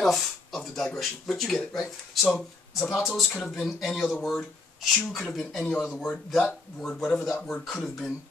enough of the digression, but you get it, right? So zapatos could have been any other word, shoe could have been any other word. That word, whatever that word could have been,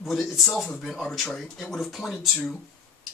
would it itself have been arbitrary? It would have pointed to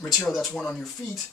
material that's worn on your feet.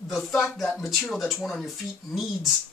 The fact that material that's worn on your feet needs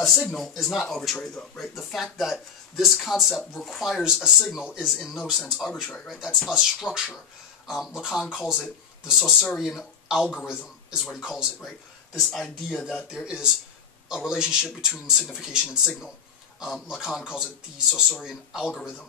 a signal is not arbitrary, though, right? The fact that this concept requires a signal is in no sense arbitrary, right? That's a structure. Lacan calls it the Saussurian algorithm, is what he calls it, right? This idea that there is a relationship between signification and signal. Lacan calls it the Saussurian algorithm,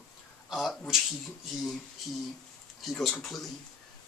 which he goes completely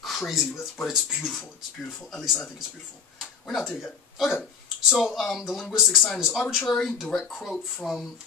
crazy with, but it's beautiful. It's beautiful. At least I think it's beautiful. We're not there yet. Okay, so the linguistic sign is arbitrary. Direct quote from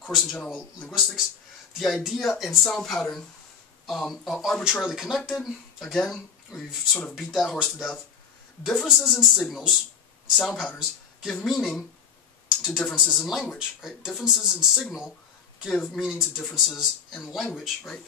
Course in General Linguistics. The idea and sound pattern are arbitrarily connected. Again, we've sort of beat that horse to death. Differences in signals, sound patterns, give meaning to differences in language, right? Differences in signal give meaning to differences in language, right?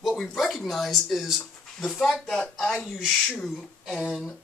What we recognize is the fact that I use shoe and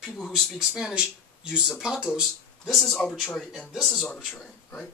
people who speak Spanish use zapatos. This is arbitrary and this is arbitrary, right?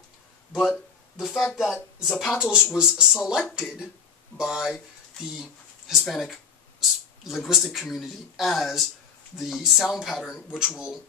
But the fact that zapatos was selected by the Hispanic linguistic community as the sound pattern which will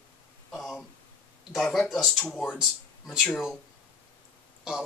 direct us towards material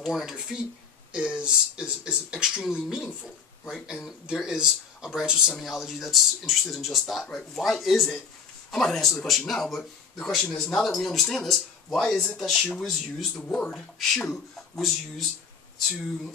worn on your feet is extremely meaningful, right? And there is a branch of semiology that's interested in just that, right? Why is it, I'm not going to answer the question now, but the question is, now that we understand this, why is it that shoe was used, the word shoe was used to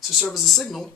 serve as a signal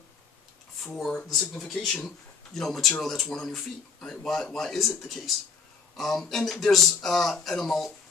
for the signification, material that's worn on your feet, right? Why is it the case? And there's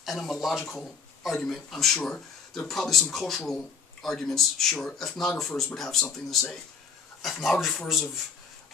etymological argument, I'm sure. There are probably some cultural arguments, sure. Ethnographers would have something to say. Ethnographers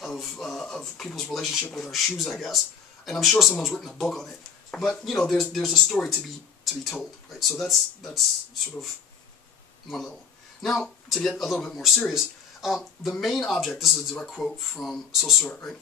of people's relationship with our shoes, I guess. And I'm sure someone's written a book on it. But there's a story to be told, right? So that's sort of one level. Now, to get a little bit more serious, the main object, this is a direct quote from Saussure, right?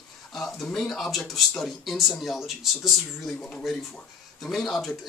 The main object of study in semiology, so this is really what we're waiting for. The main object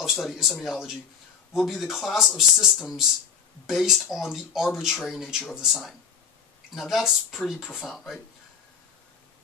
of study in semiology will be the class of systems based on the arbitrary nature of the sign. Now that's pretty profound, right?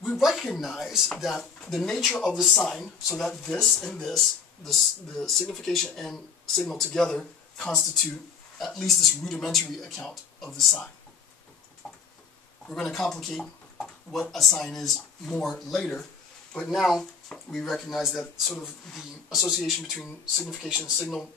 We recognize that the nature of the sign, so that this and this, the signification and signal together constitute at least this rudimentary account of the sign. We're going to complicate what a sign is more later, but now we recognize that sort of the association between signification and signal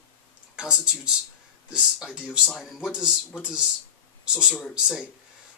constitutes this idea of sign. And what does Saussure say?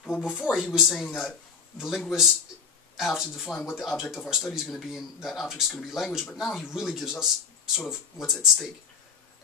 Well, before he was saying that the linguists have to define what the object of our study is going to be, and that object is going to be language, but now he really gives us sort of what's at stake.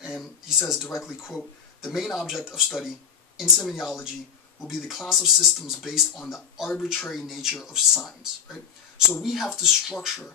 And he says directly, quote, the main object of study in semiology will be the class of systems based on the arbitrary nature of signs, right? So we have to structure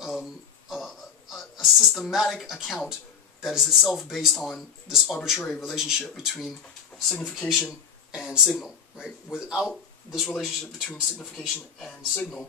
a systematic account that is itself based on this arbitrary relationship between signification and signal, right? Without this relationship between signification and signal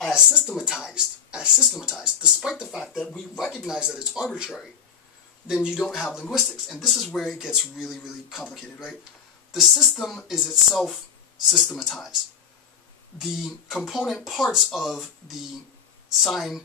as systematized, despite the fact that we recognize that it's arbitrary, then you don't have linguistics. And this is where it gets really, really complicated, right? The system is itself systematized. The component parts of the sign,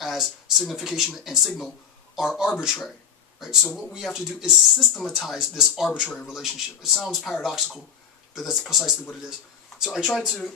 as signification and signal are arbitrary, right? So what we have to do is systematize this arbitrary relationship. It sounds paradoxical, but that's precisely what it is. So I tried to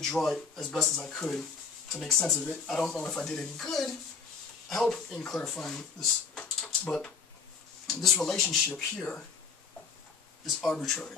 draw it as best as I could to make sense of it. I don't know if I did any good help in clarifying this, but this relationship here is arbitrary.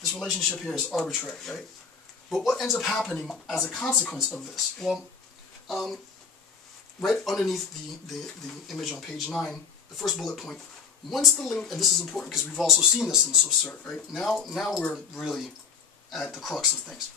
This relationship here is arbitrary, right? But what ends up happening as a consequence of this? Well, right underneath the image on page 9, the first bullet point, once the link, and this is important because we've also seen this in Saussure, right? Now we're really at the crux of things.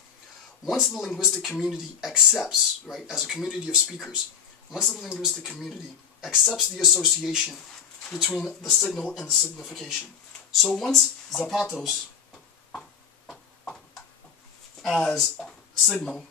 Once the linguistic community accepts, right, as a community of speakers, once the linguistic community accepts the association between the signal and the signification. So once zapatos as signal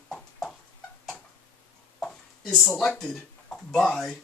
is selected by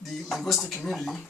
the linguistic community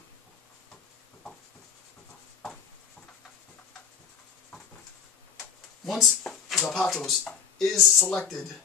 once zapatos is selected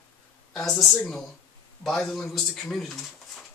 as the signal by the linguistic community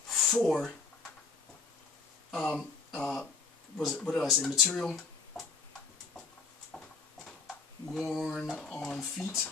for what did I say? Material worn on feet.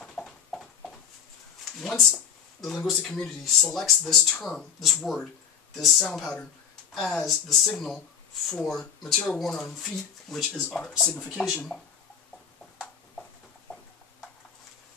Once the linguistic community selects this term, this word, this sound pattern, as the signal for material worn on feet, which is our signification,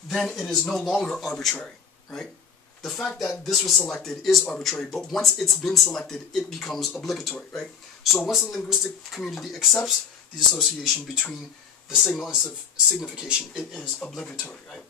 then it is no longer arbitrary, right? The fact that this was selected is arbitrary, but once it's been selected, it becomes obligatory, right? So once the linguistic community accepts the association between the signal and signification, it is obligatory, right?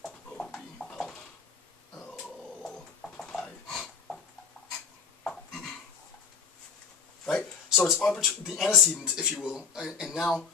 Right? So it's the antecedent, if you will. And now,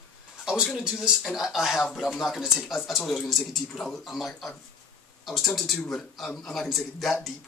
I was going to do this, and I have, but I'm not going to take. I told you I was going to take it deep, but I was tempted to, but I'm not going to take it that deep.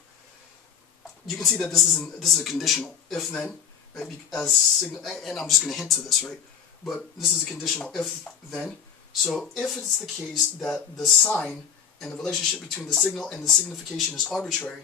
You can see that this is a conditional if then, right? And I'm just going to hint to this, right? But this is a conditional if then. So if it's the case that the sign and the relationship between the signal and the signification is arbitrary,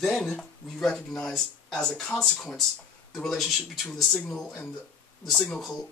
then we recognize as a consequence the relationship between the signal and the signal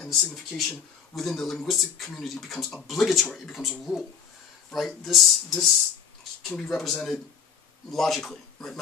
and the signification within the linguistic community becomes obligatory. It becomes a rule, right? This can be represented logically, right?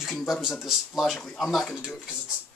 You can represent this logically. I'm not going to do it because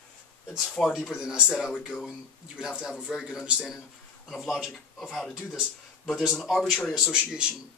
it's far deeper than I said I would go, and you would have to have a very good understanding of logic of how to do this. But there's an arbitrary association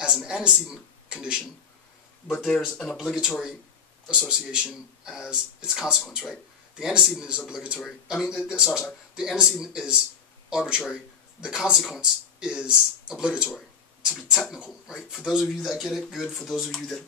as an antecedent condition, but there's an obligatory association as its consequence, right? The antecedent is obligatory. The antecedent is arbitrary. The consequence is obligatory, to be technical, right? For those of you that get it, good. For those of you that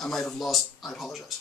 I might have lost, I apologize.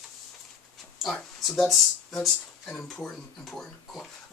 All right, so that's an important point.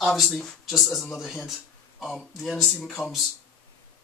Obviously, just as another hint, the antecedent comes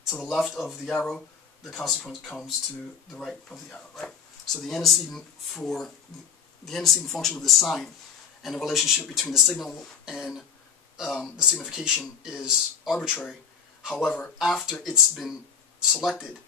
to the left of the arrow. The consequence comes to the right of the arrow, right? So the antecedent function of the sign and the relationship between the signal and the signification is arbitrary. However, after it's been selected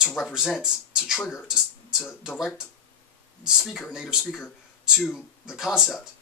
to represent, to trigger, to direct the speaker, native speaker, to the concept,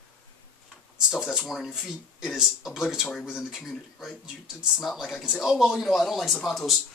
stuff that's worn on your feet, it is obligatory within the community, right? It's not like I can say, oh, well, I don't like zapatos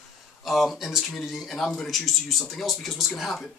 in this community, and I'm going to choose to use something else, because what's going to happen?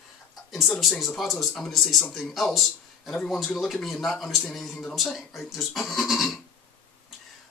Instead of saying zapatos, I'm going to say something else, and everyone's going to look at me and not understand anything that I'm saying, right?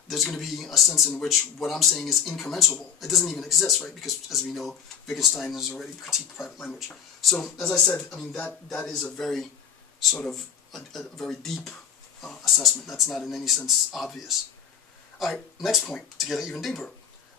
There's going to be a sense in which what I'm saying is incommensurable. It doesn't even exist, right? Because, as we know, Wittgenstein has already critiqued private language. So, as I said, that is a very sort of a very deep assessment. That's not in any sense obvious. All right, next point, to get it even deeper.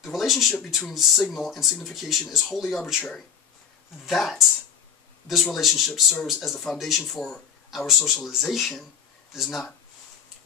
The relationship between signal and signification is wholly arbitrary. That this relationship serves as the foundation for our socialization is not.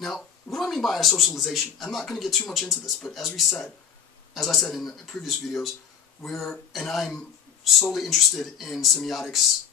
Now, what do I mean by our socialization? I'm not going to get too much into this, but as I said in previous videos, I'm solely interested in semiotics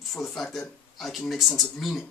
for the fact that I can make sense of meaning.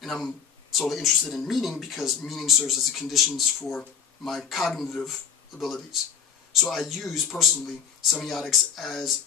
And I'm solely interested in meaning because meaning serves as the conditions for my cognitive abilities. So I use, personally, semiotics as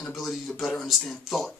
an ability to better understand thought,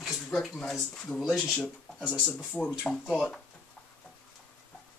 because we recognize the relationship, as I said before, between thought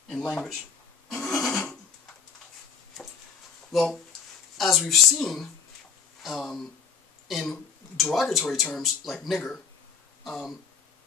and language. Well, as we've seen, in derogatory terms like nigger,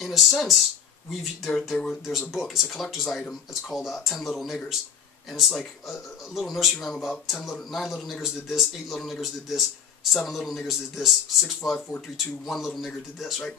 in a sense, there's a book. It's a collector's item. It's called 10 Little Niggers, and it's like a little nursery rhyme about 9 little niggers did this, 8 little niggers did this, 7 little niggers did this, 6, 5, 4, 3, 2, 1 little nigger did this, right?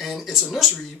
And it's a nursery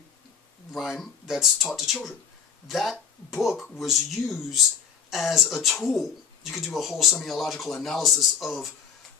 rhyme that's taught to children. That book was used as a tool. You could do a whole semiological analysis of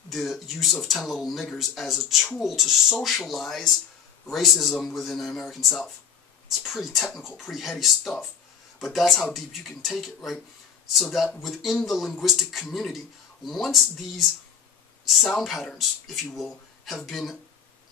the use of 10 little niggers as a tool to socialize racism within the American South. It's pretty technical, pretty heady stuff, but that's how deep you can take it, right? So that within the linguistic community, once these sound patterns, if you will, have been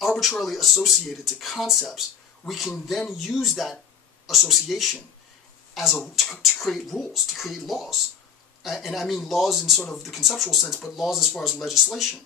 arbitrarily associated to concepts, we can then use that association as to create rules, to create laws. And I mean laws in sort of the conceptual sense, but laws as far as legislation.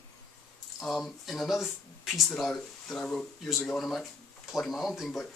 And another piece that I wrote years ago, and I might plug in my own thing, but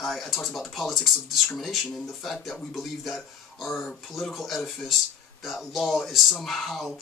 I talked about the politics of discrimination and the fact that we believe that our political edifice, that law is somehow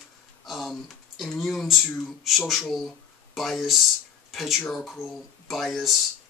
immune to social bias, patriarchal bias,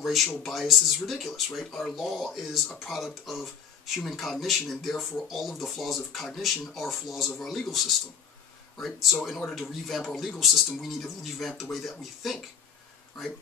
racial bias is ridiculous, right? Our law is a product of human cognition, and therefore all of the flaws of cognition are flaws of our legal system, right? So in order to revamp our legal system, we need to revamp the way that we think, right?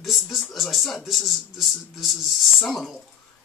This, as I said, this is seminal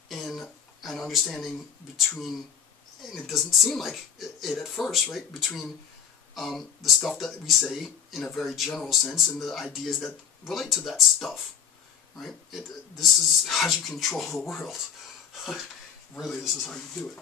in an understanding between, and it doesn't seem like it at first, right? Between the stuff that we say in a very general sense and the ideas that relate to that stuff, right? This is how you control the world. Really, this is how you do it.